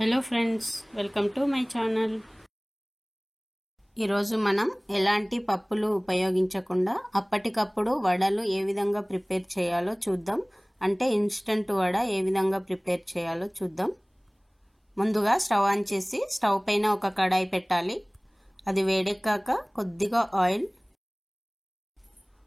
Hello friends, welcome to my channel. ఈరోజు మనం ఎలాంటి పప్పులు ఉపయోగించకుండా అప్పటికప్పుడు వడలు ఏ విధంగా ప్రిపేర్ చేయాలో చూద్దాం. అంటే ఇన్స్టంట్ వడ ఏ విధంగా ప్రిపేర్ చేయాలో చూద్దాం. ముందుగా స్టవ్ ఆన్ చేసి స్టవ్ పైన ఒక కడాయి పెట్టాలి. అది వేడెక్కాక కొద్దిగా ఆయిల్,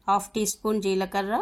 1/2 టీ స్పూన్ జీలకర్ర,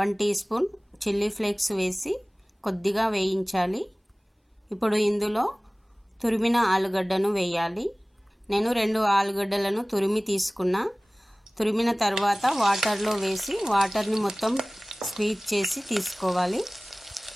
1 టీ స్పూన్ చిల్లీ ఫ్లేక్స్ వేసి కొద్దిగా వేయించాలి. ఇప్పుడు ఇందులో తురిమిన ఆలుగడ్డను వేయాలి. నేను 2 ఆలుగడ్డలను తురిమిన తర్వాత వాటర్లో వేసి వాటర్ని మొత్తం స్క్వీజ్ చేసి తీసుకోవాలి.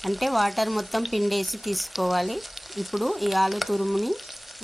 అంటే వాటర్ మొత్తం పిండేసి తీసుకోవాలి. ఇప్పుడు ఈ ఆలు తురుముని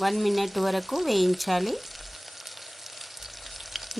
1 మినిట్ వరకు వేయించాలి.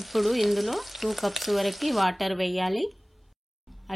ఇప్పుడు ఇందులో 2 కప్స్ వరకు వాటర్ వేయాలి.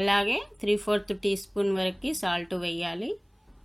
అలాగే 3/4 టీ స్పూన్ వరకు సాల్ట్ వేయాలి.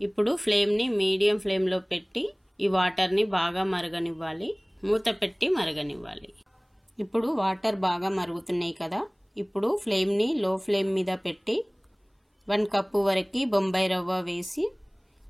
ఇప్పుడు ఫ్లేమ్ని మీడియం ఫ్లేమ్లో పెట్టి ఈ వాటర్ని బాగా మరగనివ్వాలి. మూత పెట్టి మరగనివ్వాలి. ఇప్పుడు వాటర్ బాగా మరుగుతున్నాయి కదా, ఇప్పుడు ఫ్లేమ్ని లో ఫ్లేమ్ మీద పెట్టి 1 కప్పు వరకు బొంబాయి రవ్వ వేసి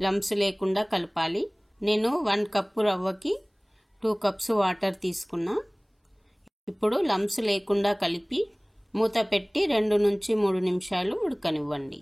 లంప్స్ లేకుండా కలపాలి. నేను 1 కప్పు రవ్వకి 2 కప్స్ వాటర్ తీసుకున్నా. ఇప్పుడు లంప్స్ లేకుండా కలిపి మూత పెట్టి 2 నుంచి 3 నిమిషాలు ఉడకనివ్వండి.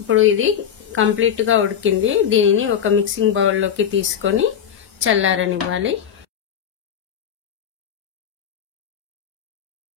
ఇప్పుడు ఇది కంప్లీట్గా ఉడికింది. దీనిని ఒక మిక్సింగ్ బౌల్లోకి తీసుకొని చల్లారనివ్వాలి.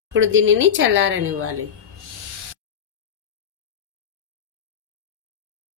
ఇప్పుడు దీనిని చల్లారనివ్వాలి.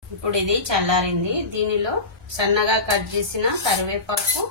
ఇప్పుడు ఇది చల్లారింది. దీనిలో సన్నగా కట్ చేసిన కరివేపాకు,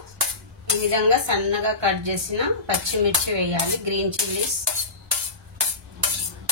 ఈ విధంగా సన్నగా కట్ చేసిన పచ్చిమిర్చి వేయాలి. గ్రీన్ చిల్లీస్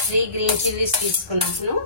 3 గ్రీన్ చిల్లీస్ తీసుకున్నాను.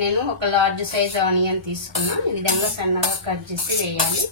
నేను ఒక లార్జ్ సైజ్ ఆనియన్ తీసుకున్నా. ఈ విధంగా సన్నగా కట్ చేసి వేయాలి.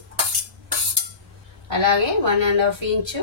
అలాగే 1.5 ఇంచు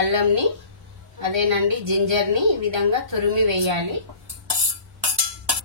అల్లంని, అదేనండి జింజర్ని ఈ విధంగా తురిమి వేయాలి.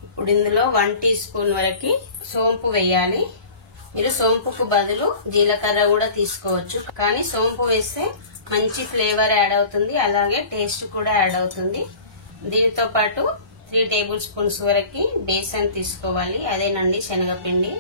ఇప్పుడు ఇందులో 1 టీ స్పూన్ వరకు సోంపు వేయాలి. మీరు సోంపుకు బదులు జీలకర్ర కూడా తీసుకోవచ్చు, కానీ సోంపు వేస్తే మంచి ఫ్లేవర్ యాడ్ అవుతుంది, అలాగే టేస్ట్ కూడా యాడ్ అవుతుంది. దీనితో పాటు 3 టేబుల్ స్పూన్స్ వరకు బేసన్ తీసుకోవాలి, అదేనండి శనగపిండి.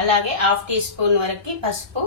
అలాగే 1/2 టీ స్పూన్ వరకు పసుపు,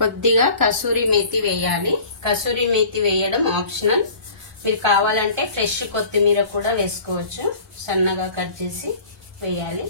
కొద్దిగా కసూరి మేతి వేయాలి. కసూరి మేతి వేయడం ఆప్షనల్, మీరు కావాలంటే ఫ్రెష్ కొత్తిమీర కూడా వేసుకోవచ్చు. సన్నగా కట్ చేసి వేయాలి.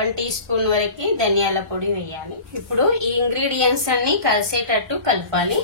1 టీ స్పూన్ వరకు ధనియాల పొడి వేయాలి. ఇప్పుడు ఈ ఇంగ్రీడియంట్స్ అన్ని కలిసేటట్టు కలపాలి.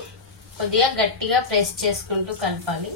కొద్దిగా గట్టిగా ప్రెస్ చేసుకుంటూ కలపాలి.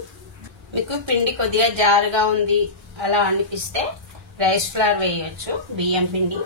మీకు పిండి కొద్దిగా జారుగా ఉంది అలా అనిపిస్తే రైస్ ఫ్లవర్ వేయచ్చు, బియ్యం పిండి.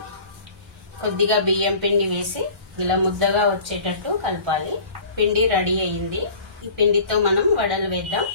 కొద్దిగా బియ్యం పిండి వేసి ఇలా ముద్దగా వచ్చేటట్టు కలపాలి. పిండి రెడీ అయింది. ఈ పిండితో మనం వడలు వేద్దాం.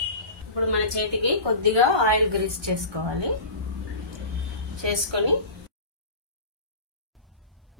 ఇప్పుడు మన చేతికి కొద్దిగా ఆయిల్ గ్రీస్ చేసుకొని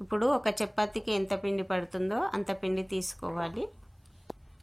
ఇప్పుడు ఒక చపాతీకి ఎంత పిండి పడుతుందో అంత పిండి తీసుకోవాలి.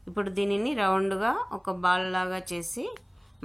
ఇప్పుడు దీనిని రౌండ్గా ఒక బాల్ లాగా చేసి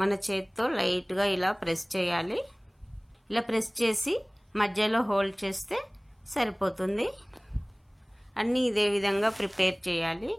మన చేతితో లైట్గా ఇలా ప్రెస్ చేయాలి. ఇలా ప్రెస్ చేసి మధ్యలో హోల్డ్ చేస్తే సరిపోతుంది. అన్నీ ఇదే విధంగా ప్రిపేర్ చేయాలి.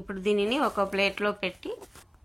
ఇప్పుడు దీనిని ఒక ప్లేట్లో పెట్టి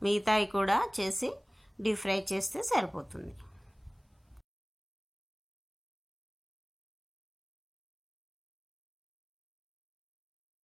మిగతాయి కూడా చేసి డీప్ ఫ్రై చేస్తే సరిపోతుంది.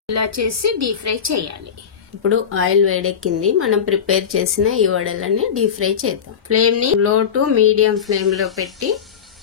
ఇలా చేసి డీప్ ఫ్రై చేయాలి. ఇప్పుడు ఆయిల్ వేడెక్కింది. మనం ప్రిపేర్ చేసిన ఈ వడలని డీప్ ఫ్రై చేద్దాం. ఫ్లేమ్ ని లో టు మీడియం ఫ్లేమ్ లో పెట్టి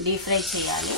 డీప్ ఫ్రై చేయాలి.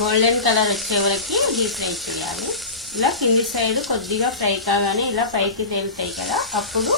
గోల్డెన్ కలర్ వచ్చే వరకు డీప్ ఫ్రై చేయాలి. ఇలా కింది సైడ్ కొద్దిగా ఫ్రై కాగానే ఇలా పైకి తేలుతాయి కదా, అప్పుడు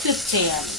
ఫ్లిప్ చేయాలి.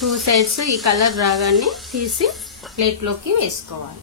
టూ సైడ్స్ ఈ కలర్ రాగానే తీసి ప్లేట్లోకి వేసుకోవాలి.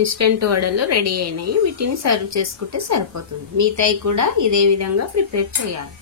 ఇన్స్టెంట్ వడలు రెడీ అయినాయి. వీటిని సర్వ్ చేసుకుంటే సరిపోతుంది. మిగతాయి కూడా ఇదే విధంగా ప్రిపేర్ చేయాలి.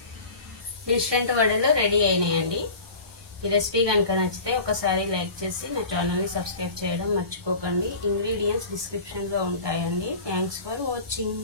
ఇన్స్టెంట్ వడలు రెడీ అయినాయండి. ఈ రెసిపీ కనుక నచ్చితే ఒకసారి లైక్ చేసి నా ఛానల్ని సబ్స్క్రైబ్ చేయడం మర్చిపోకండి. ఇంగ్రీడియంట్స్ డిస్క్రిప్షన్లో ఉంటాయండి. Thanks for watching.